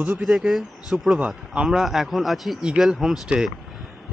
উদুপি থেকে সুপ্রভাত। আমরা এখন আছি ইগল হোমস্টে।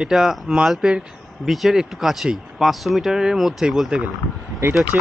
এটা মালপের বিচের একটু কাছেই, 500 মিটারের মধ্যেই বলতে গেলে। এইটা হচ্ছে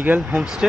ইগল হোমস্টে।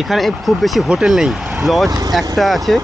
এখানে খুব বেশি হোটেল নেই, লজ একটা আছে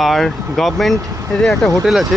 আর গভর্নমেন্টের একটা হোটেল আছে,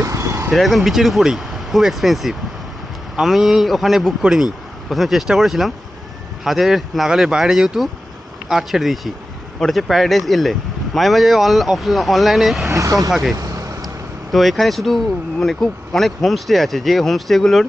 এটা একদম বিচের উপরেই, খুব এক্সপেন্সিভ। আমি ওখানে বুক করিনি, প্রথমে চেষ্টা করেছিলাম, হাতের নাগালের বাইরে যেহেতু আর ছেড়ে দিয়েছি। ওটা হচ্ছে প্যারাডাইস এলে। মাঝে মাঝে অনলাইনে ডিসকাউন্ট থাকে। তো এখানে শুধু মানে খুব অনেক হোমস্টে আছে, যে হোমস্টেগুলোর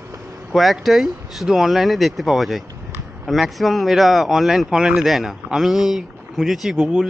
কয়েকটাই শুধু অনলাইনে দেখতে পাওয়া যায়, আর ম্যাক্সিমাম এরা অনলাইনে দেয় না। আমি খুঁজেছি গুগল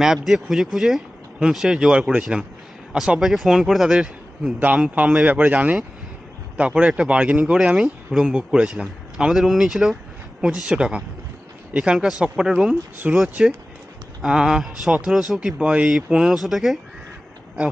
ম্যাপ দিয়ে, খুঁজে খুঁজে হোমস্টে জোগাড় করেছিলাম, আর সবাইকে ফোন করে তাদের দাম ফামের ব্যাপারে জানে, তারপরে একটা বার্গেনিং করে আমি রুম বুক করেছিলাম। আমাদের রুম নিয়েছিল 2500 টাকা। এখানকার সবকটা রুম শুরু হচ্ছে 1700 কি 1500 থেকে,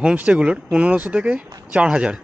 হোমস্টেগুলোর 1500 থেকে 4000।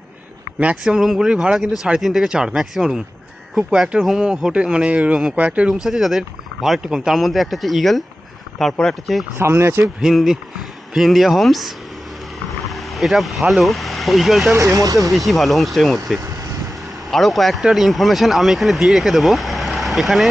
ম্যাক্সিমাম রুমগুলির ভাড়া কিন্তু 3.5 থেকে 4 ম্যাক্সিমাম রুম। খুব কয়েকটা হোটেল মানে কয়েকটা রুমস আছে যাদের ভাড়া একটু কম। তার মধ্যে একটা হচ্ছে ইগল, তারপরে একটা হচ্ছে সামনে আছে ভিন্দিয়া হোমস। এটা ভালো, ইগলটা এর মধ্যে বেশি ভালো হোমস্টের মধ্যে। আরও কয়েকটার ইনফরমেশান আমি এখানে দিয়ে রেখে দেবো। এখানে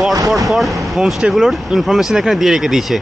পর হোমস্টেগুলোর ইনফরমেশান এখানে দিয়ে রেখে দিয়েছে।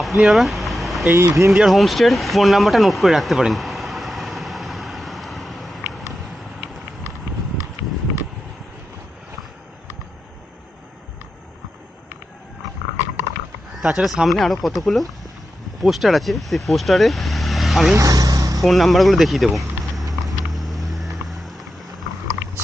আপনারা এই ভিন্দিয়ার হোমস্টের ফোন নাম্বারটা নোট করে রাখতে পারেন। তাছাড়া সামনে আরও কতগুলো পোস্টার আছে, সেই পোস্টারে আমি ফোন নাম্বারগুলো দেখিয়ে দেবো।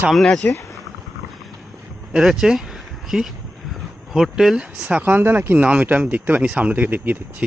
সামনে আছে, এটা হচ্ছে কি হোটেল সাকান্দা না কি নাম, এটা আমি দেখতে পাইনি, সামনে থেকে দেখিয়ে দেখছি।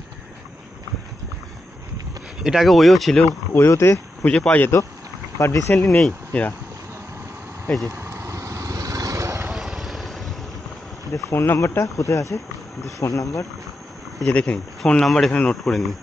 এটা আগে ওয়েও ছিল, ওয়েওতে খুঁজে পাওয়া যেত, বাট রিসেন্টলি নেই এরা। এই যে ফোন নাম্বারটা কোথায় আছে, ফোন নাম্বার এই যে দেখে নিন, ফোন নাম্বার এখানে নোট করে নিন।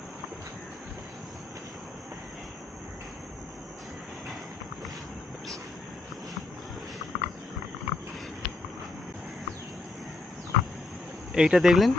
এইটা দেখলেন,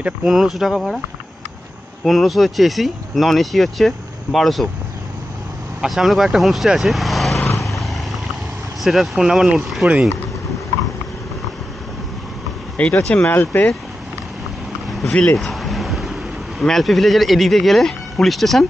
এটা 1500 টাকা ভাড়া। 1500 হচ্ছে এসি, নন এসি হচ্ছে 1200। আর সামনে কয়েকটা হোমস্টে আছে, সেটার ফোন নাম্বার নোট করে নিন। এইটা হচ্ছে ম্যালপে ভিলেজ। ম্যালপে ভিলেজের এদিকে গেলে পুলিশ স্টেশন,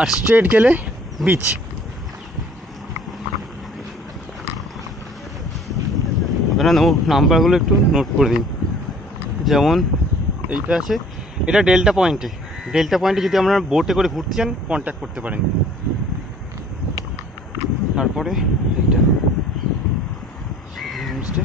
আর স্ট্রেট গেলে বিচ। আপনারা নাম্বারগুলো একটু নোট করে দিন। যেমন এইটা আছে, এটা ডেল্টা পয়েন্টে। ডেল্টা পয়েন্টে যদি আপনারা বোটে করে ঘুরতে চান, কন্ট্যাক্ট করতে পারেন। তারপরে এইটা হোমস্টে।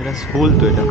এটা স্কুল তো, এটা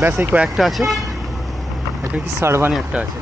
ব্যাস এই কয়েকটা আছে। এটা কি সারবানি একটা আছে।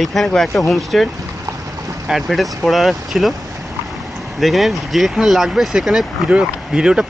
এইখানে কয়েকটা হোমস্টের অ্যাডভার্টাইজ করা ছিল, দেখে নিন, যেখানে লাগবে সেখানে ভিডিওটা।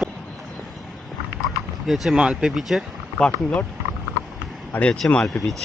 এ হচ্ছে মালপে বিচের পার্কিং লট, আর এ হচ্ছে মালপে বিচ।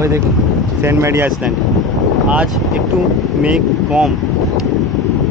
ওই দেখুন সেন্ট ম্যারি আইল্যান্ড। আজ একটু মেঘ কম,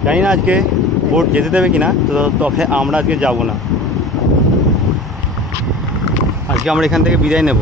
জানি না আজকে বোট যেতে দেবে কি না, তো তবে আমরা আজকে যাব না। আজকে আমরা এখান থেকে বিদায় নেব।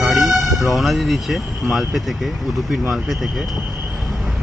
গাড়ি রওনা দিয়ে দিচ্ছে মালপে থেকে, উদুপির মালপে থেকে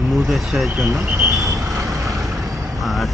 মুরুদেশ্বরের জন্য। আর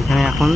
এখানে এখন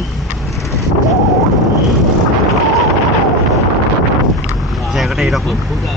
জায়গাটা এরকম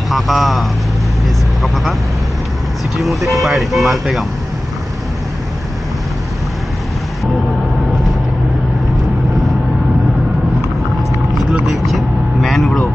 ফাঁকা, বেশ ফাঁকা ফাঁকা, সিটির মধ্যে একটু বাইরে মালপেগাম। এগুলো দেখছে ম্যানগ্রোভ।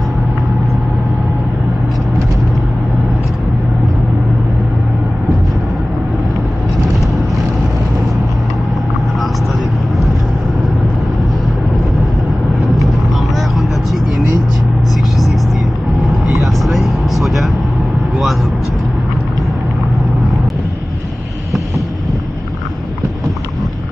রাস্তা দেখুন, আমরা এখন যাচ্ছি NH66 দিয়ে। এই রাস্তাটাই সোজা গোয়া ঢুকছে।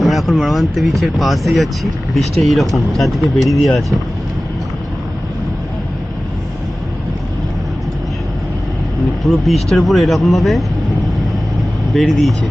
আমরা এখন মরাবান্তে বিচের পাশ দিয়ে যাচ্ছি। বৃষ্টি এইরকম চারদিকে বেড়ি দিয়ে আছে। মানে পুরো বৃষ্টির উপর এরকমভাবে বেড়ি দিয়েছে।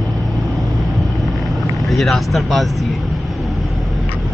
এই যে রাস্তার পাশ দিয়ে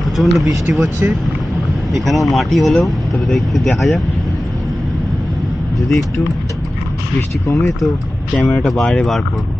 প্রচণ্ড বৃষ্টি পড়ছে। এখানেও মাটি হলেও, তবে একটু দেখা যাক, যদি একটু বৃষ্টি কমে তো ক্যামেরাটা বাইরে বার করবো।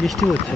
বৃষ্টি হচ্ছে।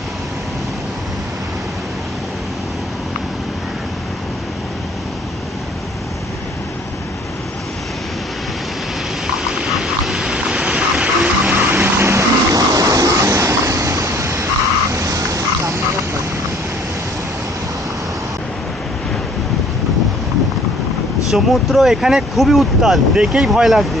সমুদ্র এখানে খুবই উত্তাল, দেখেই ভয় লাগছে।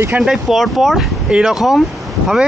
এইখানটায় পরপর এইরকম ভাবে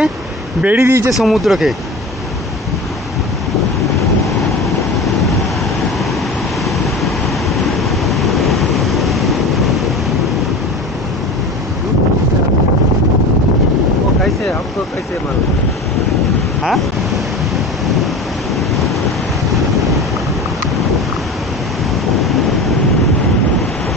বেরিয়ে দিয়েছে সমুদ্রকে। হ্যাঁ,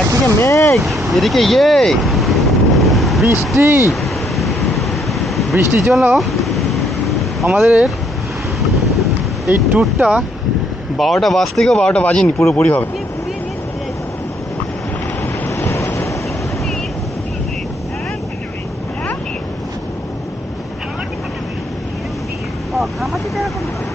একদিকে মেঘ, এদিকে বৃষ্টি। বৃষ্টির জন্য আমাদের এই ট্যুরটা 12টা বাজ থেকেও 12টা বাজেনি পুরোপুরিভাবে।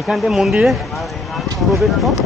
এখান থেকে মন্দিরে প্রবেশ পথ।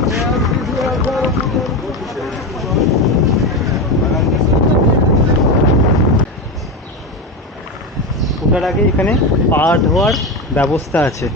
ওটার আগে এখানে পা ধোয়ার ব্যবস্থা আছে,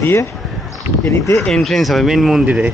দিয়ে এদিক দিয়ে এন্ট্রেন্স হবে মেন মন্দিরে।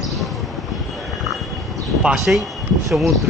পাশেই সমুদ্র।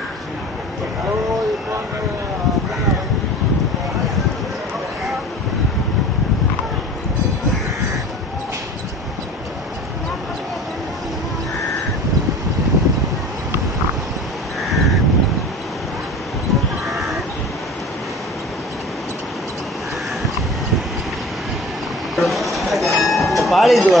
पाड़ी दुआ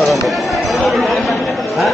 हाँ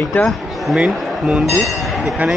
এইটা মেন মন্দির। এখানে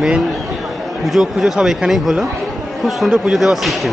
মেন পুজো সব এখানেই হলো। খুব সুন্দর পুজো দেওয়ার সিস্টেম।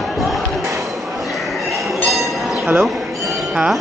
हेलो, हाँ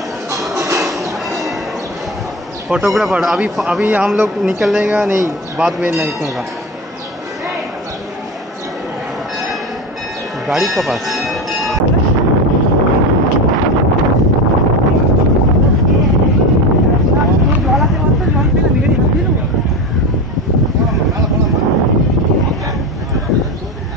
फोटोग्राफर अभी अभी हम लोग निकलेगा नहीं, बाद में नहीं होगा। गाड़ी के पास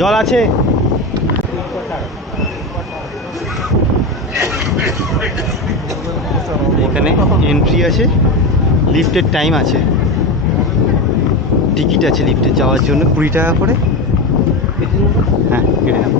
জল আছে। এখানে এন্ট্রি আছে, লিফটের টাইম আছে, টিকিট আছে লিফটে যাওয়ার জন্য 20 টাকা করে। হ্যাঁ কেটে নেব।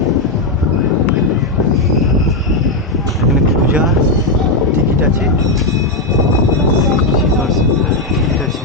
এখানে পূজা টিকিট আছে, টিকিট আছে।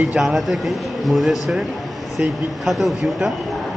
এই জানলা থেকে মুরুদেশ্বরের সেই বিখ্যাত ভিউটা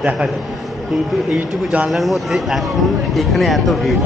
দেখা যায়। কিন্তু এইটুকু জানলার মধ্যে এখন এখানে এত ভিড়,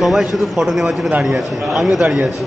সবাই শুধু ফটো নেওয়ার জন্য দাঁড়িয়ে আছে, আমিও দাঁড়িয়ে আছি।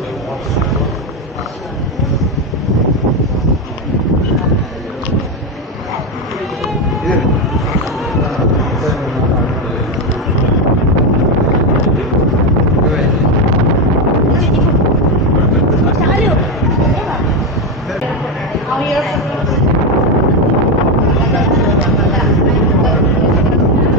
হ্যাঁ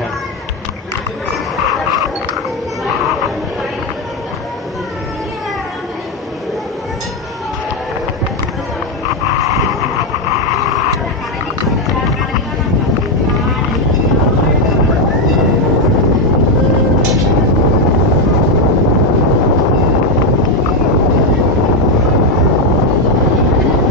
হ্যাঁ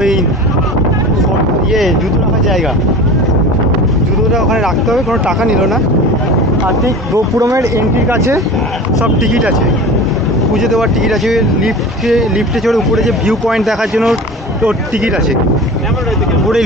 ওই জুতো রাখার জায়গা, জুতোটা ওখানে রাখতে হবে, কোনো টাকা নিল না। আর ঠিক গোপুরমের এন্ট্রির কাছে সব টিকিট আছে, পুজো দেওয়ার টিকিট আছে, লিফটে চড়ে উপরে যে ভিউ পয়েন্ট দেখার জন্য ওর টিকিট আছে। উপরে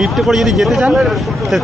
লিফটে করে যদি যেতে চান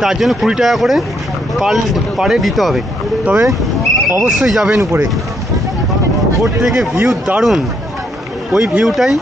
তার জন্য 20 টাকা করে পারে দিতে হবে। তবে অবশ্যই যাবেন উপরে, উপর থেকে ভিউ দারুণ। ওই ভিউটাই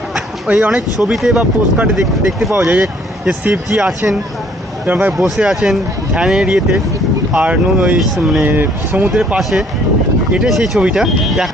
ওই অনেক ছবিতে বা পোস্ট কার্ডে দেখতে পাওয়া যায়, যে শিবজি আছেন এরকমভাবে বসে আছেন ধ্যানের ইয়েতে, আর ওই মানে সমুদ্রের পাশে, এটাই সেই ছবিটা দেখ।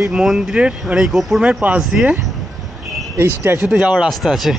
এই মন্দিরের মানে এই গোপুরমের পাশ দিয়ে এই স্ট্যাচুতে যাওয়ার রাস্তা আছে।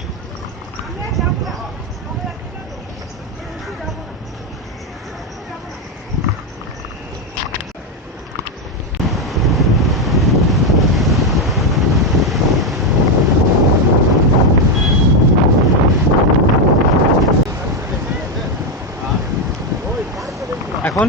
এখন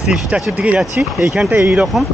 শিব স্ট্যাচুর দিকে যাচ্ছি। এইখানটা এইরকম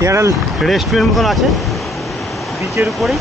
একটা রেস্টুরেন্ট মতন আছে বিচের উপরেই।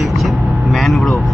দেখছেন ম্যানগ্রোভ।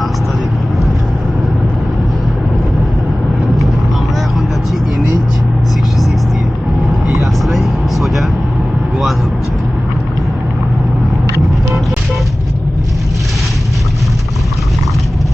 রাস্তা দেখুন, আমরা এখন যাচ্ছি NH-66 দিয়ে। এই রাস্তাটাই সোজা গোয়া ঢুকছে।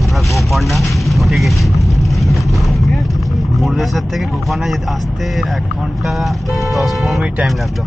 আমরা গোকর্ণা উঠে গেছি। মুরদেশ্বর থেকে গোকর্ণা যেতে আসতে 1 ঘন্টা 10-15 মিনিট টাইম লাগলো।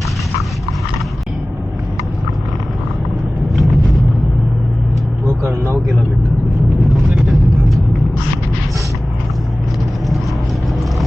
गोकर्ण 9 किलोमीटर।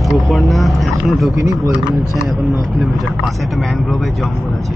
গোকর্ণা এখনো ঢুকিনি, বলছেন এখন 9 কিলোমিটার। পাশে একটা ম্যানগ্রোভের জঙ্গল আছে।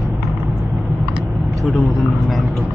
ছোটো মতন ম্যানগ্রোভ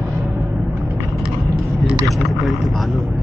যদি দেখাতে পারি তো ভালো হয়।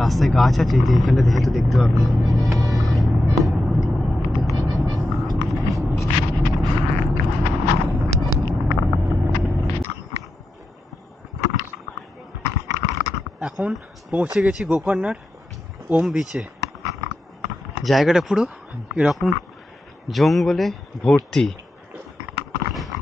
রাস্তায় গাছ আছে, যে এখানটা দেখে তো দেখতে পাবেন। এখন পৌঁছে গেছি গোকর্ণার ওম বিচে। জায়গাটা পুরো এরকম জঙ্গলে ভর্তি,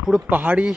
পুরো পাহাড়ি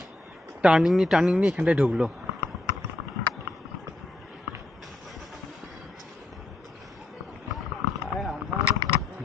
টার্নিং নিয়ে এখানটায় ঢুকলো।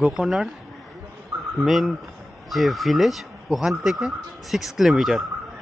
গোকর্ণার মেন যে ভিলেজ ওখান থেকে 6 কিলোমিটার,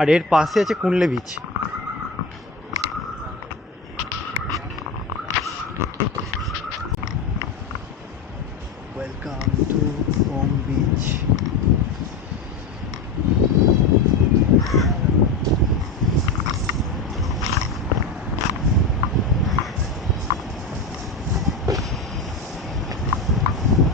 আর এর পাশে আছে Kudle beach. Welcome to Om beach.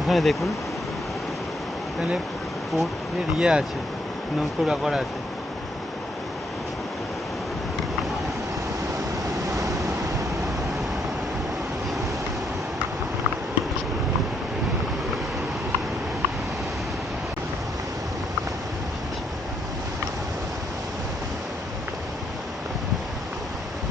এখানে দেখুন, এখানে পোর্টের আছে, নৌকো ব্যাপার আছে।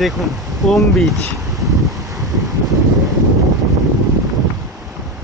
দেখুন ওম বিচ,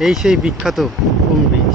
এই সেই বিখ্যাত ওম বিচ।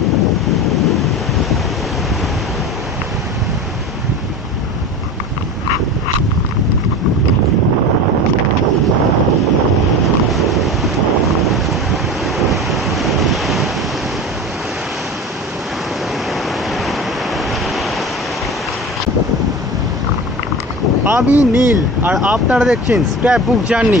আমি নীল, আর আপনারা দেখছেন স্ক্র্যাপ বুক জার্নি।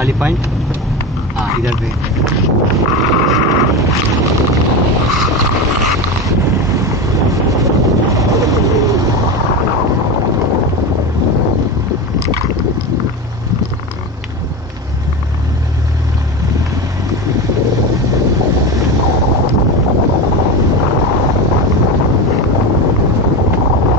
खाली पॉइंट इधर पे।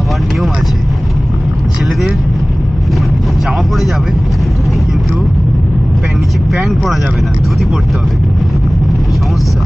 আবার নিয়ম আছে, ছেলেদের জামা পরে যাবে কিন্তু নিচে প্যান্ট পরা যাবে না, ধুতি পরতে হবে। সমস্যা,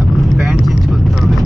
এখন প্যান্ট চেঞ্জ করতে হবে।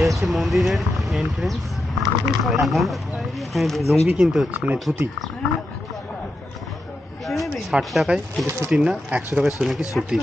এ হচ্ছে মন্দিরের এন্ট্রেন্স। এখন লুঙ্গি কিনতে হচ্ছে, মানে ধুতি 60 টাকায়, কিন্তু সুতির না, 100 টাকায় শুনে কি সুতির।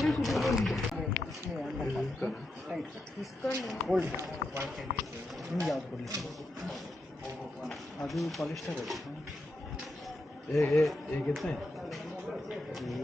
ये कितने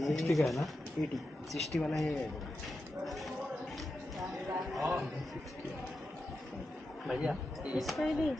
60 का है ना? 60 वाला है भैया इसका ही नहीं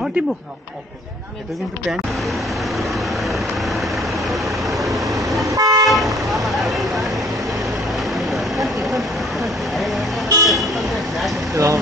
और टिपो এটা কিন্তু প্যান্ট।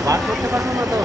बात करते पाরো না তো।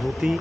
ধুতি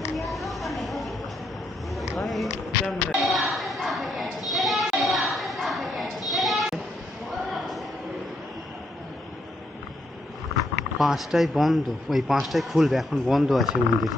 পাঁচটায় বন্ধ, ওই 5টায় খুলবে, এখন বন্ধ আছে মন্দির।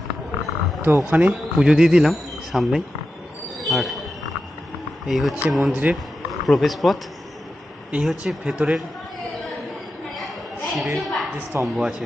তো ওখানে পুজো দিয়ে দিলাম সামনেই। আর এই হচ্ছে মন্দিরের প্রবেশপথ, এই হচ্ছে ভেতরের শিবের যে স্তম্ভ আছে,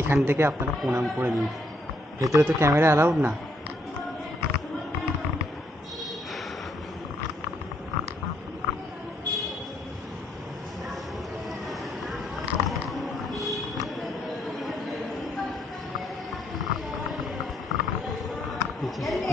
এখান থেকে আপনারা প্রণাম করে নিন। ভেতরে তো ক্যামেরা অ্যালাউড না।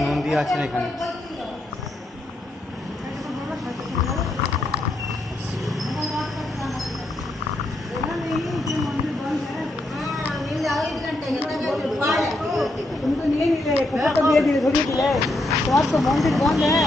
মন্দির আছেন এখানে। तुमको नहीं मिले कुछ तो दिए दिए थोड़ी दिले तो आप तो मंदिर बंद है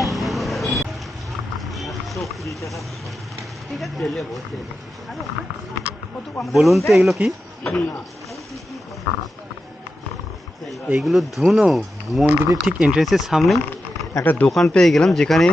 ठीक है चलिए बहुत चलिए বলুন তো এগুলো কি? এইগুলো ধুনো। মন্দিরের ঠিক এন্ট্রেন্সের সামনেই একটা দোকান পেয়ে গেলাম, যেখানে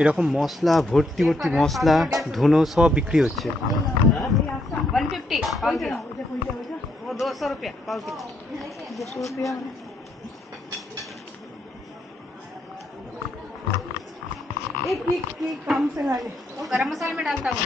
এরকম মশলা ভর্তি ভর্তি মশলা ধুনো সব বিক্রি হচ্ছে। 150 पाव किलो वो 200 रुपया पाव किलो 200 रुपया एक काम से लाए वो गरम मसाले में डालता हूँ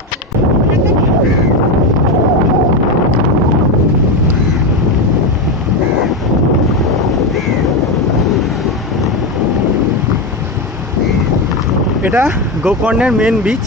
এটা গোকর্ণের মেন বিচ।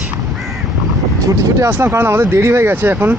ছুটি ছুটি আসলাম কারণ আমাদের দেরি হয়ে গেছে, এখন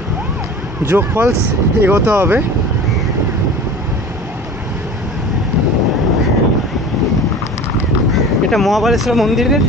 যোগ ফলস এগোতে হবে। এটা মহাবালেশ্বর মন্দিরের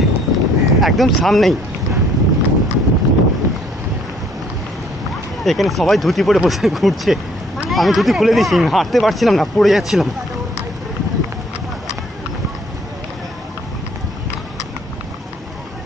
একদম সামনেই। এখানে সবাই ধুতি পরে বসে ঘুরছে। আমি ধুতি খুলে দিয়েছি, হাঁটতে পারছিলাম না, পড়ে যাচ্ছিলাম।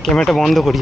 ক্যামেরাটা বন্ধ করি।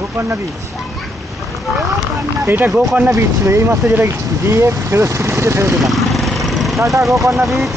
গোকর্ণা বিচ, এটা গোকর্ণা বিচ ছিল এই মাসে, যেটা গিয়ে ফেরত ছুটি থেকে ফেরত দিলাম। টাটা গোকর্ণা বিচ।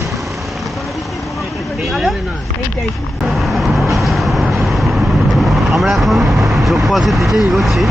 আমরা এখন যোগ ফলসের দিকে এগোচ্ছি।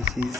This is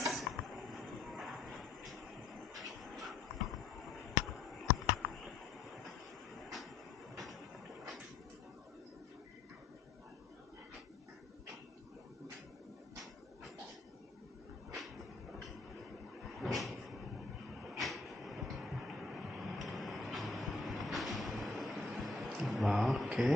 wow, okay.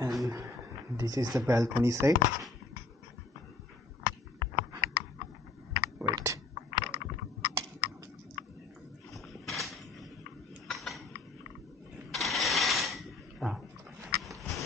And this is the balcony side. Wait. Ah,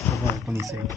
the balcony side.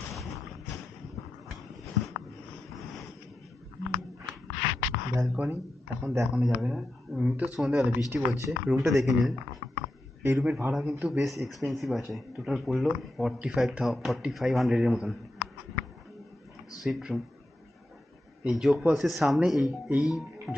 Balcony এখন দেখানো যাবে না, এমনি তো সন্ধ্যাবেলা বৃষ্টি পড়ছে। রুমটা দেখে নিন, এই রুমের ভাড়া কিন্তু বেশ এক্সপেন্সিভ আছে, টোটাল পড়লো 4500-এর মতন। সুইট রুম, এই যোগ ফলসের সামনে, এই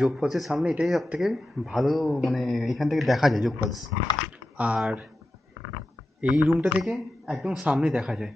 যোগ ফলসের সামনে এটাই সব থেকে ভালো, মানে এখান থেকে দেখা যায় যোগ ফলস। আর এই রুমটা থেকে একদম সামনে দেখা যায়।